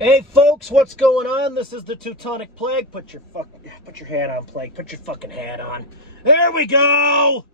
Hey folks, what's going on? This is the Teutonic Plague. Put your hat on, Plague. Put your fucking hat on. There we go.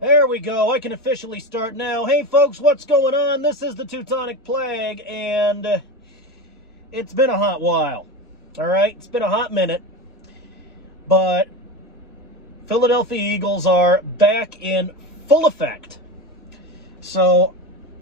There we go. I can officially start now. Hey folks, what's going on? This is the Teutonic Plague, and it's been a hot while. All right, it's been a hot minute, but Philadelphia Eagles are back in full effect. So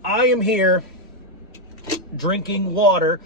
I am here drinking water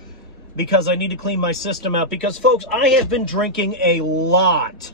because I need to clean my system out. Because, folks, I have been drinking a lot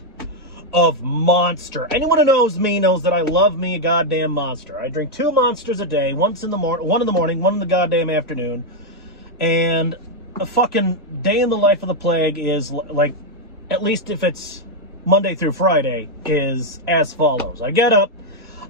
of Monster. Anyone who knows me knows that I love me a goddamn Monster. I drink 2 Monsters a day, one in the morning, one in the goddamn afternoon. And a fucking day in the life of the Plague is, like, at least if it's Monday through Friday, is as follows. I get up,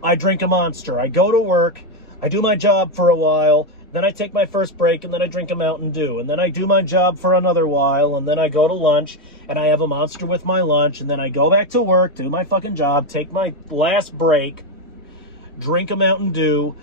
I drink a Monster, I go to work, I do my job for a while, then I take my first break, and then I drink a Mountain Dew. And then I do my job for another while, and then I go to lunch, and I have a Monster with my lunch, and then I go back to work, do my fucking job, take my last break, drink a Mountain Dew,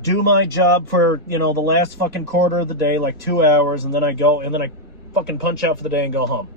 do my job for, you know, the last fucking quarter of the day, like 2 hours, and then I go, and then I fucking punch out for the day and go home.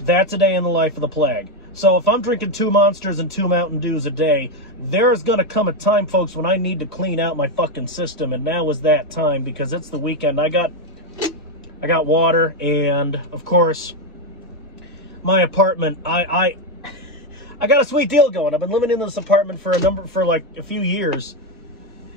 That's a day in the life of the Plague. So if I'm drinking 2 Monsters and 2 Mountain Dews a day, there's going to come a time, folks, when I need to clean out my fucking system, and now is that time because it's the weekend. I got water, and of course, my apartment. I got a sweet deal going. I've been living in this apartment for like a few years,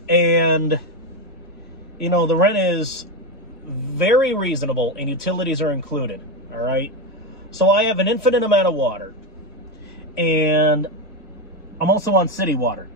and you know the rent is very reasonable, and utilities are included. All right, so I have an infinite amount of water. And I'm also on city water.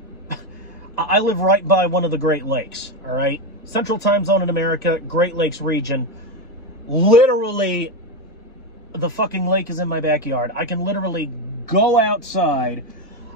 I live right by one of the Great Lakes, all right? Central time zone in America, Great Lakes region. Literally, the fucking lake is in my backyard. I can literally go outside,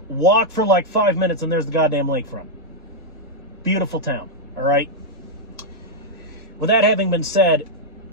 walk for like 5 minutes, and there's the goddamn lakefront. Beautiful town, all right? With that having been said,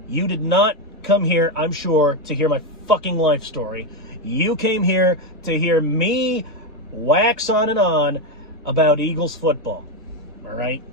you did not come here, I'm sure, to hear my fucking life story. You came here to hear me wax on and on about Eagles football, all right?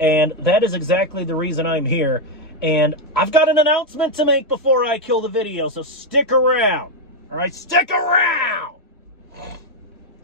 And that is exactly the reason I'm here. And I've got an announcement to make before I kill the video, so stick around, all right? Stick around!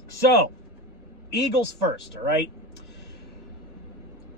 So, Eagles first, all right?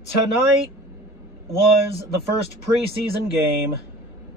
Tonight was the first preseason game.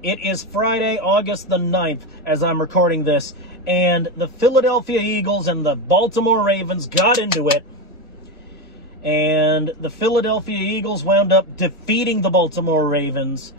It is Friday, August the 9th, as I'm recording this, and the Philadelphia Eagles and the Baltimore Ravens got into it, and the Philadelphia Eagles wound up defeating the Baltimore Ravens.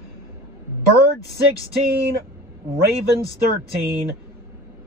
Bird 16, Ravens 13.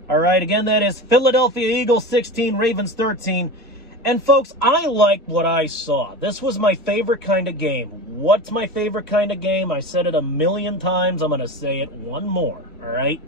All right, again, that is Philadelphia Eagles 16, Ravens 13. And, folks, I liked what I saw. This was my favorite kind of game. What's my favorite kind of game? I said it a million times. I'm going to say it one more, all right?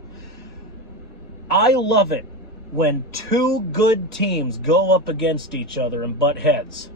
I love it when 2 good teams go up against each other and butt heads,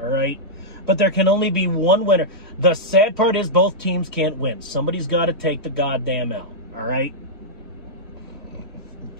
all right? But there can only be one winner. The sad part is both teams can't win. Somebody's got to take the goddamn L, all right?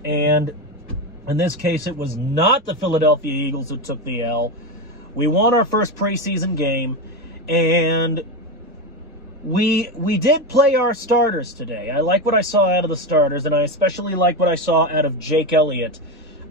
And in this case, it was not the Philadelphia Eagles who took the L. We won our first preseason game, and we did play our starters today. I like what I saw out of the starters, and I especially like what I saw out of Jake Elliott,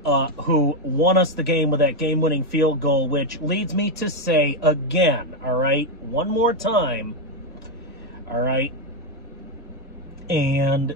who won us the game with that game-winning field goal, which leads me to say again, all right, one more time, all right, and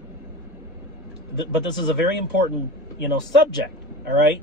but this is a very important, you know, subject, all right?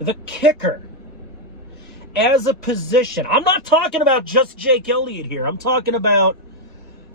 The kicker as a position. I'm not talking about just Jake Elliott here. I'm talking about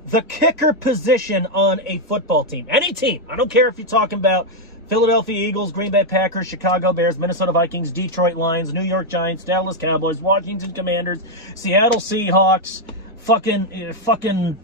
the kicker position on a football team. Any team. I don't care if you're talking about Philadelphia Eagles, Green Bay Packers, Chicago Bears, Minnesota Vikings, Detroit Lions, New York Giants, Dallas Cowboys, Washington Commanders, Seattle Seahawks, fucking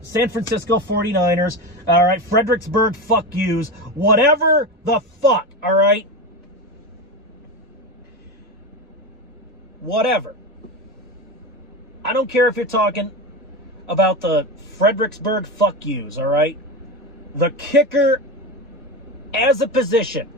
San Francisco 49ers, all right, Fredericksburg fuck yous, whatever the fuck, all right? Whatever. I don't care if you're talking about the Fredericksburg fuck yous, all right? The kicker as a position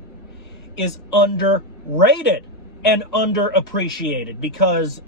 is underrated and underappreciated because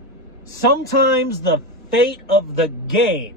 sometimes the fate of the game,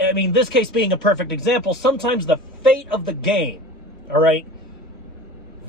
I mean, this case being a perfect example, sometimes the fate of the game, all right,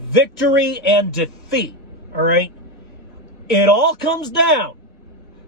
victory and defeat, all right, it all comes down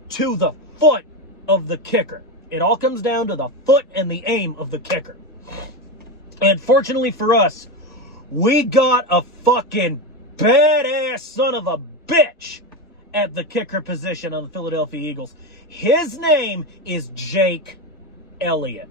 to the foot of the kicker. It all comes down to the foot and the aim of the kicker. And fortunately for us, we got a fucking badass son of a bitch at the kicker position on the Philadelphia Eagles. His name is Jake Elliott.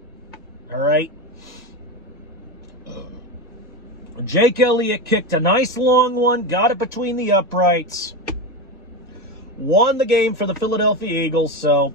All right? Jake Elliott kicked a nice long one, got it between the uprights, won the game for the Philadelphia Eagles. So,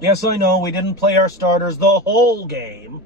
yes, I know we didn't play our starters the whole game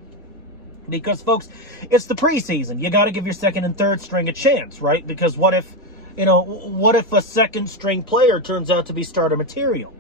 because, folks, it's the preseason. You got to give your second and third string a chance, right? Because what if, you know, what if a second string player turns out to be starter material?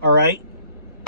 All right?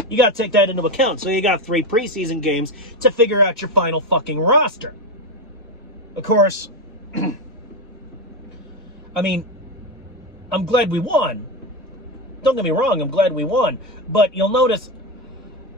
You got to take that into account. So you got 3 preseason games to figure out your final fucking roster. Of course, I mean, I'm glad we won. Don't get me wrong, I'm glad we won. But you'll notice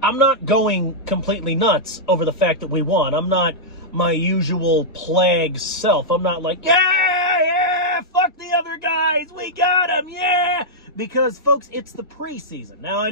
I'm not going completely nuts over the fact that we won. I'm not my usual plague self. I'm not like, yeah, fuck the other guys. We got them, yeah. Because, folks, it's the preseason. Now, I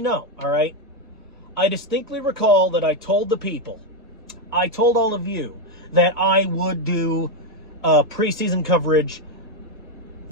know, all right? I distinctly recall that I told the people, I told all of you, that I would do preseason coverage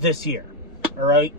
this year, all right?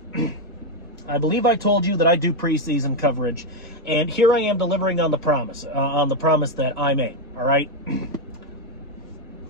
I believe I told you that I do preseason coverage, and here I am delivering on the promise that I made, all right?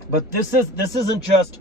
But this isn't just,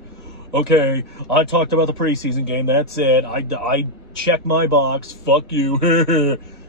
okay, I talked about the preseason game, that's it, I check my box, fuck you.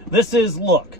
This is, look,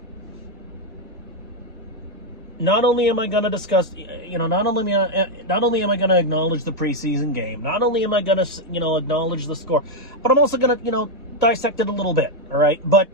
not only am I going to discuss, you know, not only am I going to acknowledge the preseason game, not only am I going to, you know, acknowledge the score, but I'm also going to, you know, dissect it a little bit, all right? But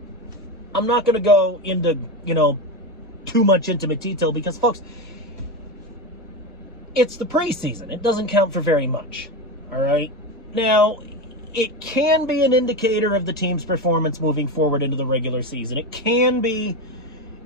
I'm not going to go into, you know, too much intimate detail because, folks, it's the preseason. It doesn't count for very much, all right? Now, it can be an indicator of the team's performance moving forward into the regular season. It can be,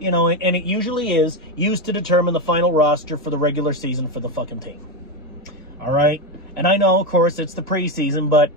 you know, and it usually is used to determine the final roster for the regular season for the fucking team. All right? And I know, of course, it's the preseason, but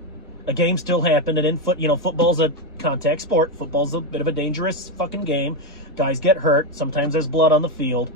a game still happened, and football's a contact sport. Football's a bit of a dangerous fucking game. Guys get hurt. Sometimes there's blood on the field.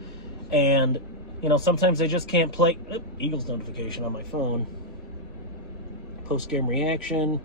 And, you know, sometimes they just can't play. Eagles notification on my phone. Post-game reaction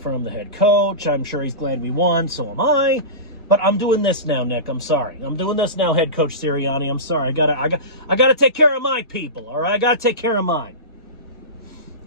from the head coach. I'm sure he's glad we won, so am I. But I'm doing this now, Nick. I'm sorry. I'm doing this now, head coach Sirianni. I'm sorry. I gotta take care of my people, all right? I gotta take care of mine.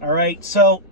All right, so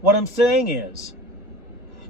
what I'm saying is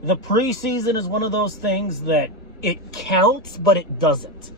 the preseason is one of those things that it counts, but it doesn't.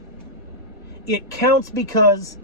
It counts because,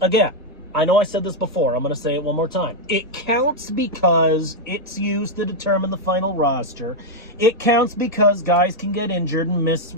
again, I know I said this before. I'm going to say it one more time. It counts because it's used to determine the final roster. It counts because guys can get injured and miss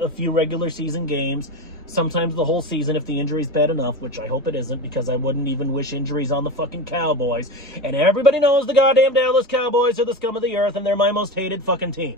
a few regular season games, sometimes the whole season if the injury's bad enough, which I hope it isn't because I wouldn't even wish injuries on the fucking Cowboys. And everybody knows the goddamn Dallas Cowboys are the scum of the earth and they're my most hated fucking team.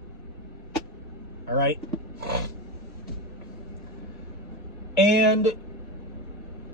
All right? And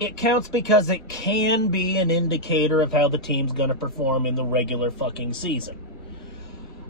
it counts because it can be an indicator of how the team's going to perform in the regular fucking season.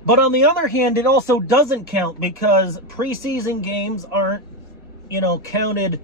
But on the other hand, it also doesn't count because preseason games aren't, you know, counted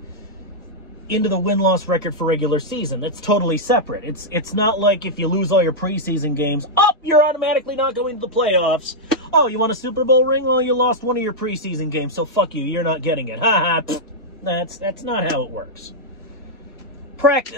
into the win-loss record for regular season. It's totally separate. It's not like if you lose all your preseason games, you're automatically not going to the playoffs. Oh, you want a Super Bowl ring? Well, you lost one of your preseason games, so fuck you. You're not getting it. Ha ha. That's not how it works.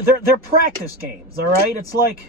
They're practice games, all right? It's like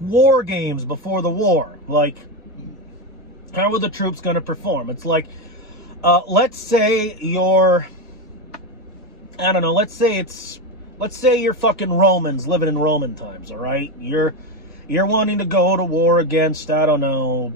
war games before the war. Like, how are the troops going to perform? It's like, let's say you're, I don't know, let's say you're fucking Romans living in Roman times, all right? You're wanting to go to war against, I don't know,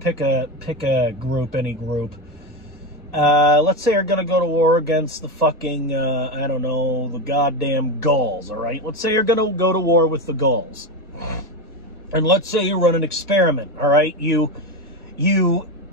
pick a group, any group. Let's say you're going to go to war against the fucking, the goddamn Gauls, all right? Let's say you're going to go to war with the Gauls. And let's say you run an experiment, all right? You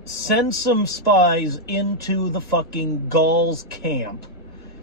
send some spies into the fucking Gauls camp,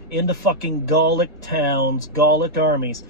into fucking Gallic towns, Gallic armies,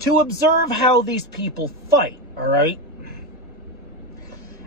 to observe how these people fight, all right?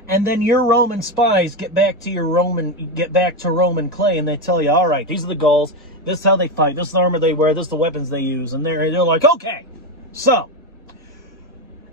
And then your Roman spies get back to Roman clay, and they tell you, all right, these are the Gauls, this is how they fight, this is the armor they wear, this is the weapons they use, and they're like, okay, so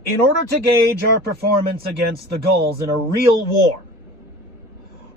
in order to gauge our performance against the Gauls in a real war,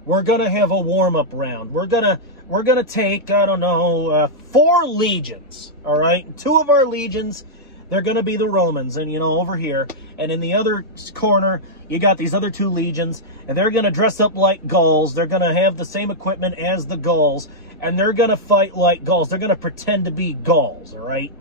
we're gonna have a warm-up round. We're gonna take, I don't know, 4 legions, all right? 2 of our legions, they're gonna be the Romans, and over here, and in the other corner, you got these other 2 legions, and they're gonna dress up like Gauls. They're gonna have the same equipment as the Gauls, and they're gonna fight like Gauls. They're gonna pretend to be Gauls, all right?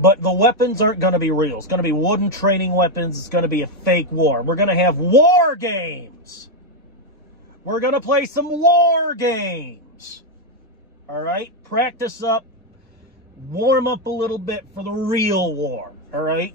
But the weapons aren't gonna be real. It's gonna be wooden training weapons. It's gonna be a fake war. We're gonna have war games. We're going to play some war games. All right? Practice up. Warm up a little bit for the real war. All right?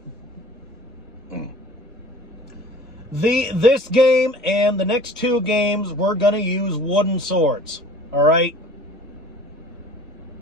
This game and the next 2 games, we're going to use wooden swords. All right?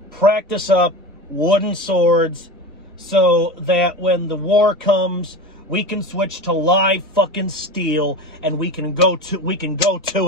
Practice up wooden swords so that when the war comes, we can switch to live fucking steel, and we can go to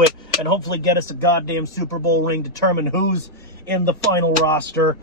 it, and hopefully get us a goddamn Super Bowl ring, determine who's in the final roster,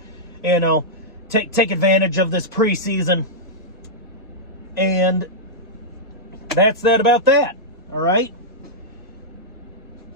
take advantage of this preseason, and that's that about that. All right.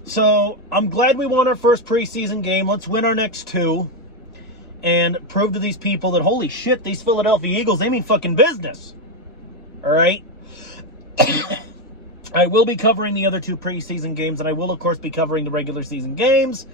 So I'm glad we won our first preseason game. Let's win our next 2, and prove to these people that holy shit, these Philadelphia Eagles, they mean fucking business. All right. I will be covering the other 2 preseason games, and I will, of course, be covering the regular season games.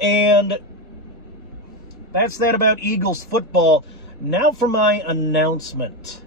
And that's that about Eagles football. Now for my announcement.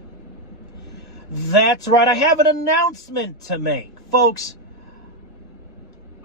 That's right, I have an announcement to make. Folks,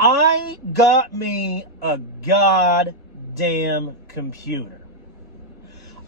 I got me a goddamn computer.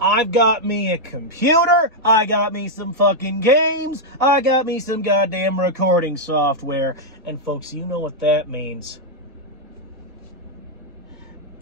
I've got me a computer, I got me some fucking games, I got me some goddamn recording software. And folks, you know what that means.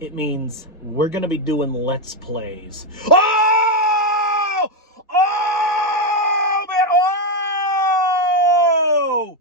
It means we're going to be doing Let's Plays. Oh! Oh, man! Oh!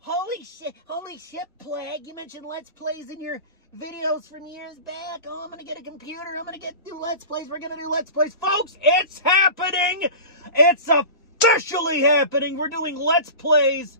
Holy shit, Plague. You mentioned Let's Plays in your videos from years back. Oh, I'm going to get a computer. I'm going to do Let's Plays. We're going to do Let's Plays. Folks, it's happening. It's officially happening. We're doing Let's Plays,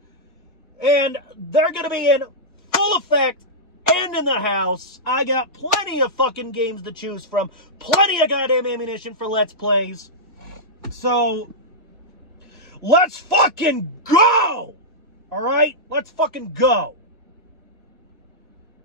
and they're going to be in full effect and in the house. I got plenty of fucking games to choose from. Plenty of goddamn ammunition for Let's Plays. So, let's fucking go! Alright? Let's fucking go.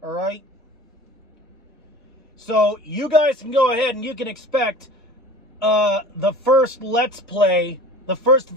Alright? So, you guys can go ahead and you can expect the first Let's Play, the first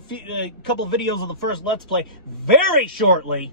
couple of videos of the first Let's Play very shortly.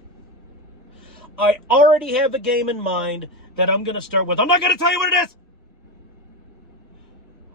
I already have a game in mind that I'm going to start with. I'm not going to tell you what it is.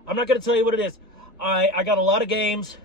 I'm not going to tell you what it is. I got a lot of games.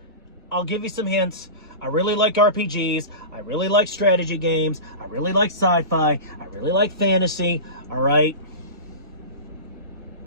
I'll give you some hints. I really like RPGs. I really like strategy games. I really like sci-fi. I really like fantasy. All right?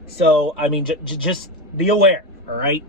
So, I mean, just be aware. All right?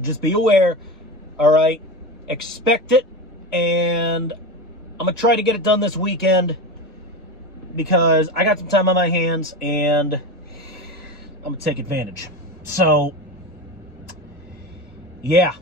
Just be aware. All right? Expect it. And I'm going to try to get it done this weekend because I got some time on my hands and I'm going to take advantage. So, yeah.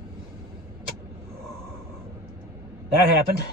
That happened.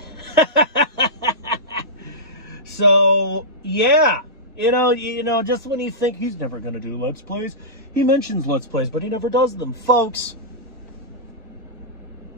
So, yeah. You know, just when you think he's never going to do Let's Plays, he mentions Let's Plays, but he never does them. Folks,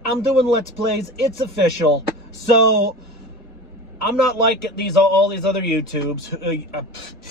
I'm doing Let's Plays. It's official. So, I'm not like all these other YouTubes.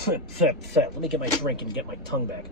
Let me get my drink and get my tongue back.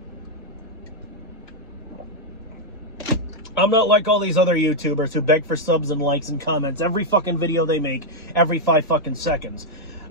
I'm not like all these other YouTubers who beg for subs and likes and comments every fucking video they make, every 5 fucking seconds.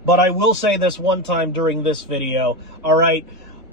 But I will say this one time during this video, alright?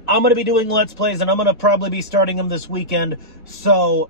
I'm going to be doing Let's Plays, and I'm going to probably be starting them this weekend. So,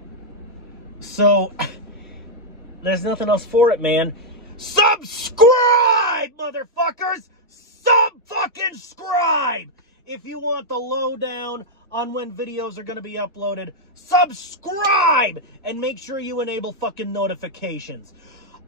There's nothing else for it, man. Subscribe, motherfuckers! Sub-fucking-scribe! If you want the lowdown on when videos are going to be uploaded, subscribe! And make sure you enable fucking notifications.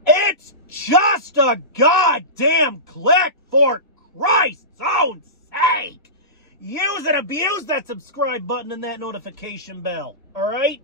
It's just a goddamn click, for Christ's own sake! Use and abuse that subscribe button and that notification bell, alright?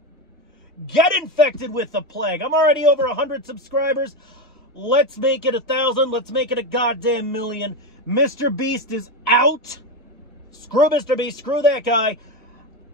Get infected with the plague. I'm already over 100 subscribers. Let's make it 1,000. Let's make it a goddamn million. Mr. Beast is out. Screw Mr. Beast. Screw that guy.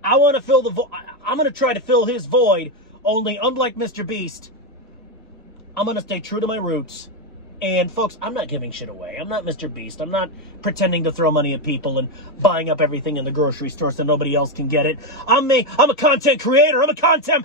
I want to fill the void. I'm going to try to fill his void. Only, unlike Mr. Beast, I'm going to stay true to my roots. And, folks, I'm not giving shit away. I'm not Mr. Beast. I'm not pretending to throw money at people and buying up everything in the grocery store so nobody else can get it. I'm me. I'm a content creator. I'm a content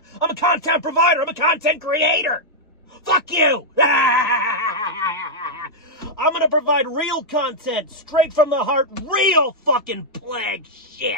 provider. I'm a content creator. Fuck you! I'm gonna provide real content, straight from the heart, real fucking plague shit!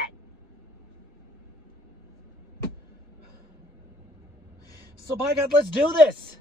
So by God, let's do this!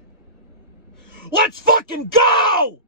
Let's fucking go!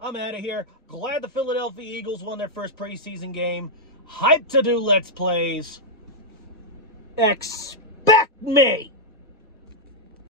I'm out of here. Glad the Philadelphia Eagles won their first preseason game. Hyped to do Let's Plays. Expect me!